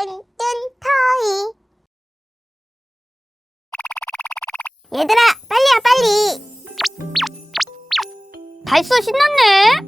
뚠뚠 터이. 얘들아, 빨리 와, 빨리. 발소 신났네.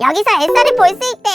여기서 엘사를 볼 수 있대.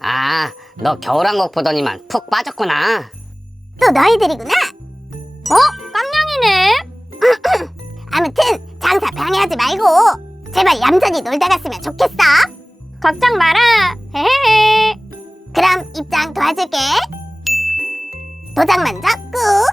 아, 너 겨울왕국 보더니만 푹 빠졌구나. 또 너희들이구나. 깜냥이네. 아무튼 장사 방해하지 말고 제발 얌전히 놀다 갔으면 좋겠어. 걱정 마라. 헤헤헤. 그럼 입장 도와줄게. 도장 먼저 꾹.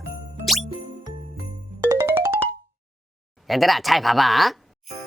얘들아, 잘 봐봐.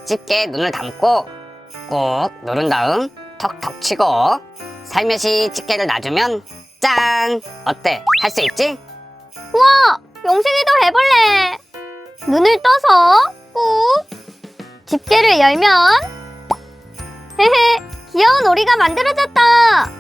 집게 눈을 감고 꾹 누른 다음 턱턱 치고 살며시 집게를 놔주면 짠! 어때? 할 수 있지? 우와, 용식이도 해볼래. 눈을 떠서 꾹. 집게를 열면 헤헤, 귀여운 오리가 만들어졌다.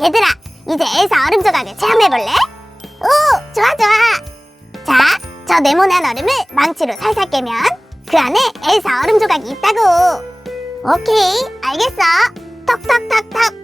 얘들아, 이제 엘사 얼음 조각을 체험해볼래? 오, 좋아 좋아. 자, 저 네모난 얼음을 망치로 살살 깨면 그 안에 엘사 얼음 조각이 있다고. 오케이, 알겠어. 턱턱턱턱.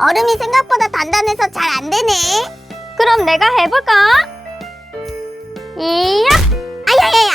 얼음이 생각보다 단단해서 잘 안 되네. 그럼 내가 해볼까? 이야! 아야야야.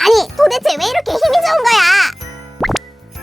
아니, 도대체 왜 이렇게 힘이 좋은 거야?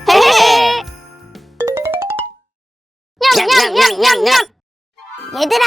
헤헤헤. 냠냠냠냠냠. 얘들아,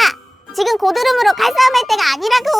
지금 고드름으로 칼싸움할 때가 아니라고.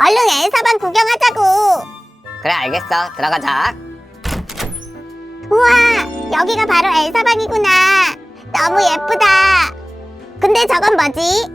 얼른 엘사방 구경하자고. 그래, 알겠어. 들어가자. 우와, 여기가 바로 엘사방이구나. 너무 예쁘다. 근데 저건 뭐지?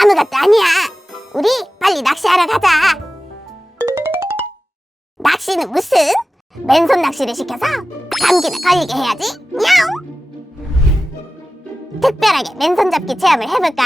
아무것도 아니야. 우리 빨리 낚시하러 가자. 낚시는 무슨? 맨손 낚시를 시켜서 감기나 걸리게 해야지. 야옹. 특별하게 맨손 잡기 체험을 해볼까?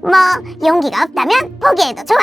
뭐 용기가 없다면 포기해도 좋아.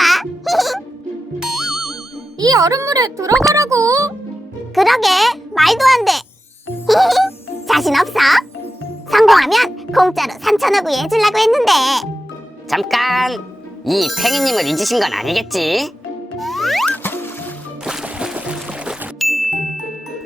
이 얼음물에 들어가라고. 그러게, 말도 안 돼. 자신 없어? 성공하면 공짜로 3,000원 해주려고 했는데. 잠깐! 이 팽이님을 잊으신 건 아니겠지?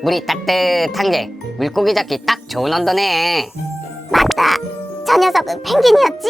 물이 따뜻한 게 물고기 잡기 딱 좋은 온도네. 맞다, 저 녀석은 펭귄이었지?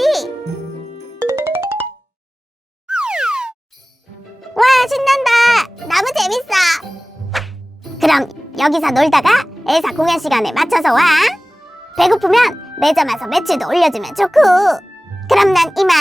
와, 신난다. 너무 재밌어. 그럼 여기서 놀다가 엘사 공연 시간에 맞춰서 와. 배고프면 매점 와서 매출도 올려주면 좋고. 그럼 난 이만.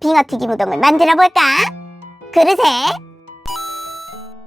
빙어튀김 우동을 만들어 볼까? 그릇에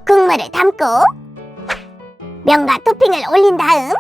국물을 담고 면과 토핑을 올린 다음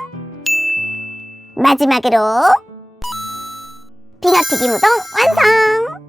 마지막으로 빙어튀김 우동 완성!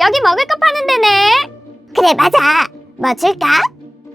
여기 먹을 거 파는 데네. 그래, 맞아. 뭐 줄까?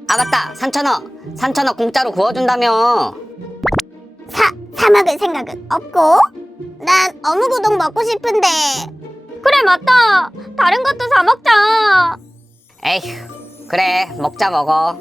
아, 맞다! 3,000원! 3,000원 공짜로 구워준다며! 사 먹을 생각은 없고? 난 어묵 우동 먹고 싶은데. 그래, 맞다. 다른 것도 사 먹자. 에휴, 그래, 먹자 먹어.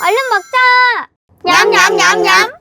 얼른 먹자. 냠냠냠냠.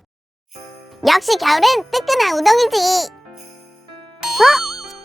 역시 겨울엔 뜨끈한 우동이지.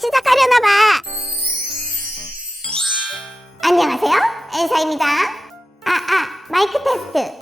시작하려나 봐. 안녕하세요, 엘사입니다. 마이크 테스트.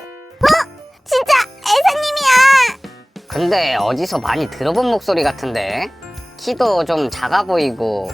진짜 엘사님이야. 근데 어디서 많이 들어본 목소리 같은데? 키도 좀 작아 보이고.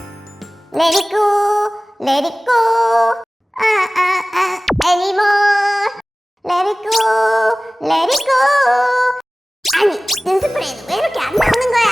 레리꼬 레리꼬 애니멀 레리꼬 레리꼬. 아니, 눈스프레이는 왜 이렇게 안 나오는 거야?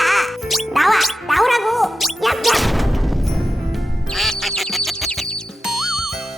나오라고. 얍얍.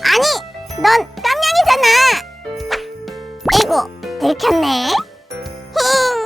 아니, 넌 깜냥이잖아. 에이구, 들켰네.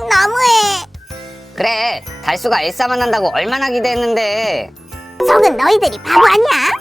너무해. 그래, 달수가 엘사 만난다고 얼마나 기대했는데. 속은 너희들이 바보 아니야?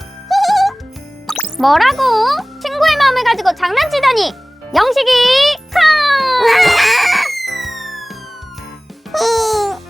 뭐라고? 친구의 마음을 가지고 장난치다니. 영식이 캉.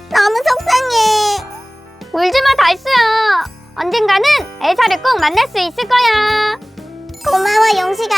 너무 속상해. 울지마, 달수야. 언젠가는 엘사를 꼭 만날 수 있을 거야. 고마워, 용식아.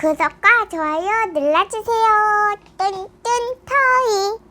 구독과 좋아요 눌러주세요. 뚠뚠 터이.